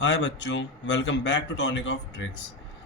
हाय बच्चों, welcome back to Tonic of Tricks.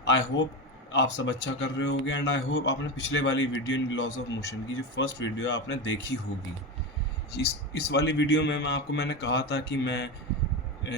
I hope आप सब अच्छा कर रहे होगे एंड आई होप आपने पिछले वाली वीडियो इन लॉज ऑफ मोशन की जो फर्स्ट वीडियो है आपने देखी होगी। इस वाली वीडियो में मैंने कहा था कि मैं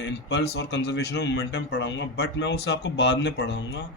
इम्पल्स और कंजर्वेशन ऑफ मोमेंटम पढ़ाऊँगा, बट मैं उसे आपको बाद में पढ़ाऊँगा।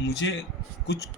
मुझे कुछ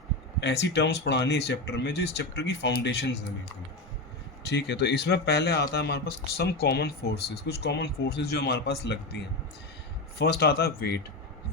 ऐसी टर्म्स पढ़ानी है इस चैप्टर में जो इस चैप्टर की फाउंडेशंस है बिल्कुल। ठीक है, तो इसमें पहले आता है हमारे पास सम कॉमन फोर्सेस, कुछ कॉमन फोर्सेस जो हमारे पास लगती हैं। फर्स्ट आता है वेट।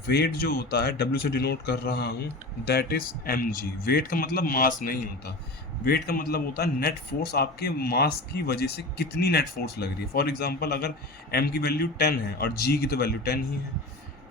वेट जो होता है डब्ल्यू से डिनोट कर रहा हूँ, that is m g. Weight का मतलब मास नहीं होता। वेट का मतलब होता है नेट फोर्स, आपके मास की वजह से कितनी नेट फोर्स लग रही है। फॉर एग्जांपल अगर एम की वैल्यू 10 है और जी की तो वैल्यू 10 ही है,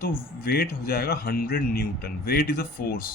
तो वेट हो जाएगा 100 newton. Weight is a force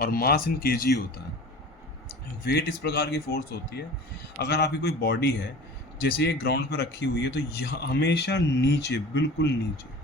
और मास इन केजी होता है। वेट इस प्रकार की फोर्स होती है। अगर आपकी कोई बॉडी है, जैसे ये ग्राउंड पर रखी हुई है, तो यह हमेशा नीचे, बिल्कुल नीचे,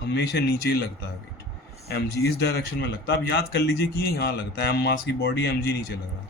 हमेशा नीचे ही लगता है वेट। एम जी इस डायरेक्शन में लगता है। आप याद कर लीजिए कि ये यहाँ लगता है, एम मास की बॉडी, एम जी नीचे लग रहा है।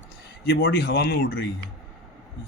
ये बॉडी हवा में उड़ रही है,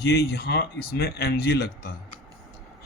ये यहाँ इसमें एम जी लगता है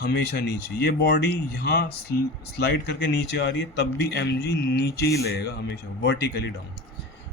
हमेशा नीचे। ये बॉडी यहाँ स्लाइड करके नीचे आ रही है, तब भी एम जी नीचे ही लगेगा हमेशा, वर्टिकली डाउन।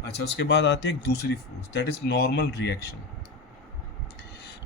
अच्छा, उसके बाद आती है एक दूसरी force, that is normal reaction.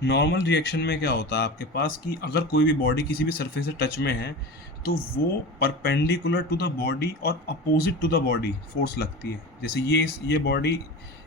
Normal reaction में क्या होता है आपके पास कि अगर कोई भी बॉडी किसी भी सरफेस से टच में है, तो वो परपेंडिकुलर टू द बॉडी और opposite to the body force लगती है। जैसे ये बॉडी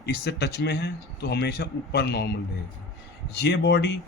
इससे टच में है तो हमेशा ऊपर नॉर्मल रहेगी। ये बॉडी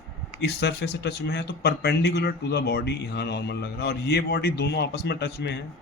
इस सरफेस से टच में है तो परपेंडिकुलर टू द बॉडी यहाँ नॉर्मल लग रहा है, और ये बॉडी दोनों आपस में टच में है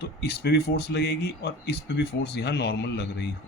तो इस पे भी फोर्स लगेगी और इस पे भी फोर्स यहाँ नॉर्मल लग रही हो,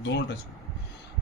दोनों टच में।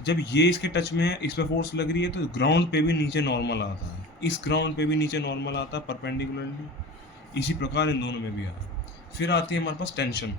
जब ये इसके टच में है, इस पे फोर्स लग रही है, तो ग्राउंड पे भी नीचे नॉर्मल आता है, इस ग्राउंड पे भी नीचे नॉर्मल आता है परपेंडिकुलरली। इसी प्रकार इन दोनों में भी आता है। फिर आती है हमारे पास टेंशन।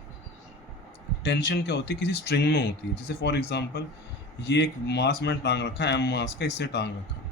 टेंशन क्या होती है, किसी स्ट्रिंग में होती है। जैसे फॉर एग्जांपल ये एक मास में टांग रखा है, एम मास का, इससे टांग रखा है।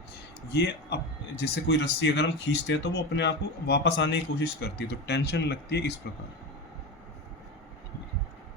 ये अब जैसे कोई रस्सी अगर हम खींचते हैं तो वो अपने आप को वापस आने की कोशिश करती है, तो टेंशन लगती है इस प्रकार,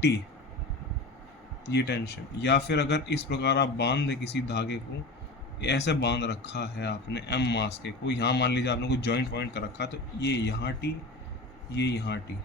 टी, ये टेंशन। या फिर अगर इस प्रकार आप बांध दें किसी धागे को, ऐसे बांध रखा है आपने एम मास के को, यहाँ मान लीजिए आपने कोई जॉइंट पॉइंट कर रखा है, तो ये यहाँ टी, ये यहाँ टी,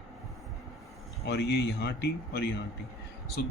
और ये यहाँ टी, और यहाँ टी। सो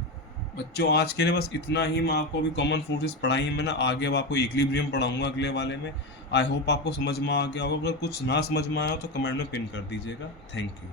बच्चों, आज के लिए बस इतना ही। मैं आपको अभी कॉमन फोर्सेस पढ़ाई है मैंने, आगे अब आपको इक्विलिब्रियम पढ़ाऊंगा अगले वाले में। आई होप आपको समझ में आ गया होगा। अगर कुछ ना समझ में आया हो तो कमेंट में पिन कर दीजिएगा। Thank you.